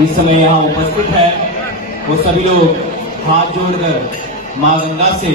इस समय यहाँ उपस्थित है वो सभी लोग हाथ जोड़कर मां गंगा से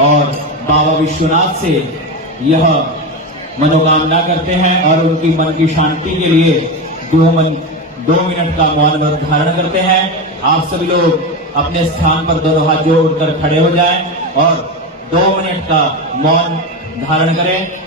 और बाबा विश्वनाथ से यह मनोकामना करते हैं और उनकी मन की शांति के लिए 2 मिनट का मौन व्रत धारण करते हैं। आप सभी लोग अपने स्थान पर दोनों हाथ जोड़कर खड़े हो जाएं और 2 मिनट का मौन धारण करें।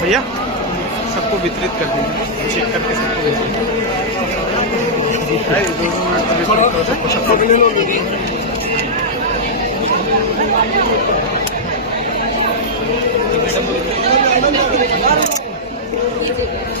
भैया सबको वितरित कर दीजिए, चेक करके सबको वितरित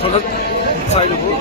थोड़ा साइड हो।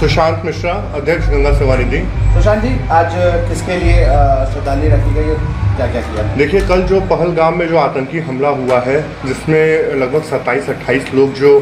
सुशांत मिश्रा, अध्यक्ष गंगा सेवा निधि। सुशांत जी, आज किसके लिए श्रद्धांजलि रखी गई, क्या क्या किया? देखिए, कल जो पहलगाम में जो आतंकी हमला हुआ है, जिसमें लगभग 27-28 लोग जो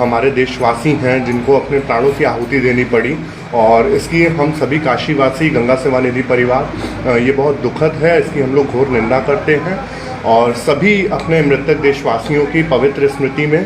हमारे देशवासी हैं, जिनको अपने प्राणों की आहुति देनी पड़ी, और इसकी हम सभी काशीवासी गंगा सेवा निधि परिवार ये बहुत दुखद है, इसकी हम लोग घोर निंदा करते हैं। और सभी अपने मृतक देशवासियों की पवित्र स्मृति में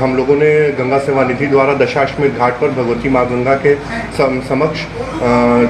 हम लोगों ने गंगा सेवा निधि द्वारा दशाश्वमेध घाट पर भगवती माँ गंगा के समक्ष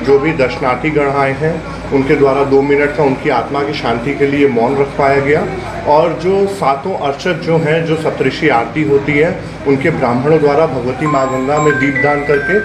जो भी दर्शनार्थी गण आए हैं उनके द्वारा 2 मिनट का उनकी आत्मा की शांति के लिए मौन रखवाया गया। और जो 7 अर्चक जो हैं, जो सप्तऋषि आरती होती है, उनके ब्राह्मणों द्वारा भगवती माँ गंगा में दीपदान करके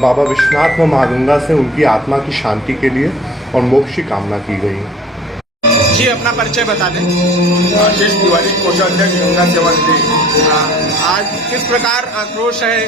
बाबा विश्वनाथ व माँ गंगा से उनकी आत्मा की शांति के लिए और मोक्ष की कामना की गई। जी, अपना परिचय बता दें। आशीष तिवारी, कोषाध्यक्ष गंगा सेवा निधि। आज किस प्रकार आक्रोश है?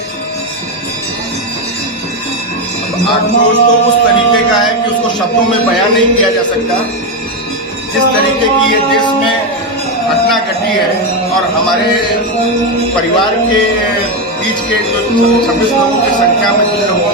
आक्रोश तो उस तरीके का है कि उसको शब्दों में बयान नहीं किया जा सकता। जिस तरीके की ये देश में घटना घटी है और हमारे परिवार के बीच के जो 26 लोगों की संख्या में जिन लोगों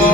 को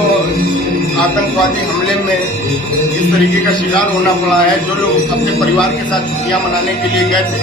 आतंकवादी हमले में इस तरीके का शिकार होना पड़ा है, जो लोग अपने परिवार के साथ छुट्टियां मनाने के लिए गए थे,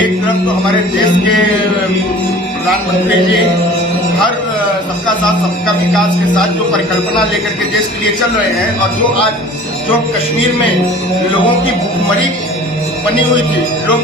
एक तरफ तो हमारे देश के प्रधानमंत्री जी हर सबका साथ सबका विकास के साथ जो परिकल्पना लेकर के देश के लिए चल रहे हैं, और जो आज जो कश्मीर में लोगों की भूखमरी बनी हुई थी, लोग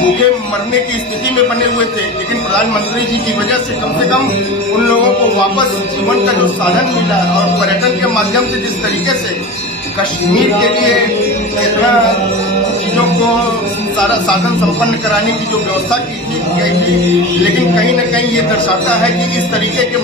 भूखे मरने की स्थिति में बने हुए थे, लेकिन प्रधानमंत्री जी की वजह से कम उन लोगों को वापस जीवन का जो साधन मिला और पर्यटन के माध्यम से जिस तरीके से कश्मीर के लिए इतना चीजों को सारा साधन संपन्न कराने की जो व्यवस्था की गई थी, लेकिन कहीं न कहीं ये दर्शाता है कि इस तरीके के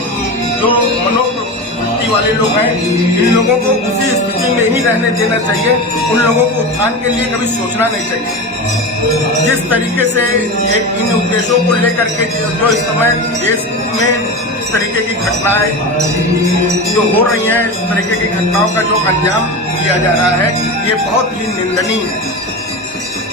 जो मनोवृत्ति वाले लोग हैं, इन लोगों को उसी स्थिति में ही रहने देना चाहिए। उन लोगों को उत्थान के लिए कभी सोचना नहीं चाहिए। जिस तरीके से एक इन उद्देश्यों को लेकर के जो इस समय देश में इस तरीके की घटनाएं जो हो रही हैं, इस तरीके की घटनाओं का जो अंजाम दिया जा रहा है, ये बहुत ही निंदनीय है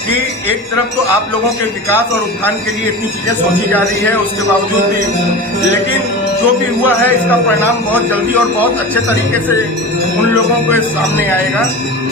कि एक तरफ तो आप लोगों के विकास और उत्थान के लिए इतनी चीजें सोची जा रही है, उसके बावजूद भी लेकिन जो भी हुआ है इसका परिणाम बहुत जल्दी और बहुत अच्छे तरीके से उन लोगों के सामने आएगा,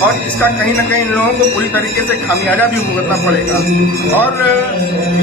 और इसका कहीं न कहीं इन लोगों को पूरी तरीके से खामियाजा भी भुगतना पड़ेगा। और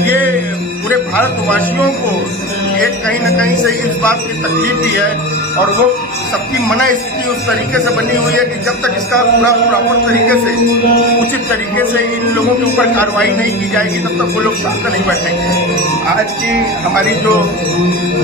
ये पूरे भारतवासियों को एक कहीं न कहीं से इस बात की तकलीफ भी है, और वो सबकी मना स्थिति उस तरीके से बनी हुई है कि जब तक इसका पूरा प्रॉपर तरीके से उचित तरीके से इन लोगों के ऊपर कार्रवाई नहीं की जाएगी, तब तक वो लोग शांत नहीं बैठेंगे। आज की हमारी जो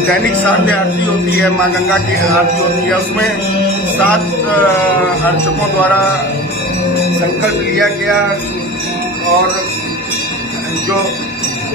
दैनिक साध्य आरती होती है, माँ गंगा की आरती होती है, उसमें 7 अर्चकों द्वारा संकल्प लिया गया और जो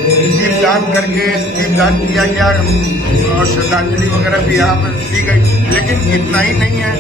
दीपदान करके दीपदान किया गया और श्रद्धांजलि वगैरह भी यहाँ पर दी गई। लेकिन इतना ही नहीं है,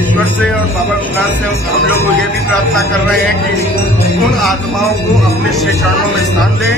ईश्वर से और बाबा विश्वनाथ से हम लोग ये भी प्रार्थना कर रहे हैं कि उन आत्माओं को अपने श्री चरणों में स्थान दें।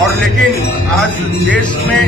और लेकिन आज देश में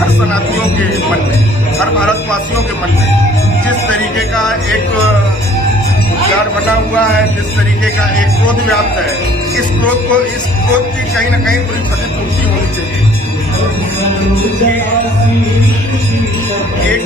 हर सनातनियों के मन में हर भारतवासियों के मन में जिस तरीके का एक विचार बना हुआ है, जिस तरीके का एक क्रोध व्याप्त है, इस क्रोध की कहीं न कहीं पूरी क्षतिपूर्ति होनी चाहिए। एक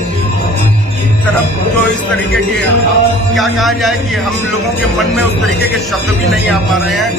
तरफ जो इस तरीके के क्या कहा जाए कि हम लोगों के मन में उस तरीके के शब्द भी नहीं आ पा रहे हैं,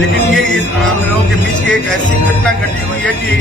लेकिन ये हम लोगों के बीच की एक ऐसी घटना घटी हुई है कि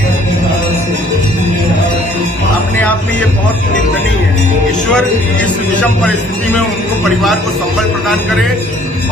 अपने आप में ये बहुत निंदनीय है। ईश्वर इस विषम परिस्थिति में उनको परिवार को संबल प्रदान करे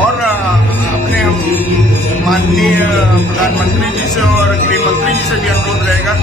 और अपने हम माननीय प्रधानमंत्री जी से और गृह मंत्री जी से भी अनुरोध रहेगा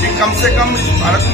कि कम से कम भारत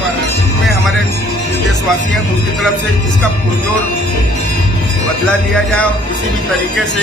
में हमारे देशवासी हैं उनकी तरफ से इसका पुरजोर बदला लिया जाए और किसी भी तरीके से